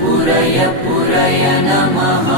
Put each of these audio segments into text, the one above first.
पुरय पुरय नमः।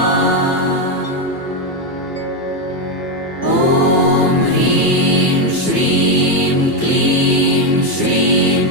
ॐ ह्रीं श्रीं क्लीं श्रीं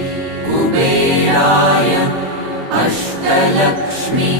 कुबेराय अष्टलक्ष्मी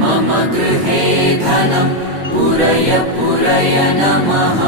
मम गृहे धनं पुरय पुरय नमः।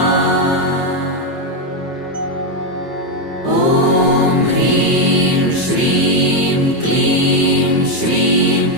ॐ ह्रीं श्रीं क्लीं श्रीं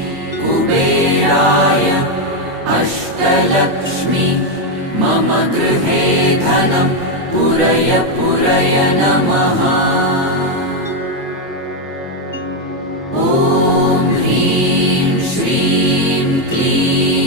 कुबेराय अष्टलक्ष्मी मम गृहे धनं पुरय पुरय नमः।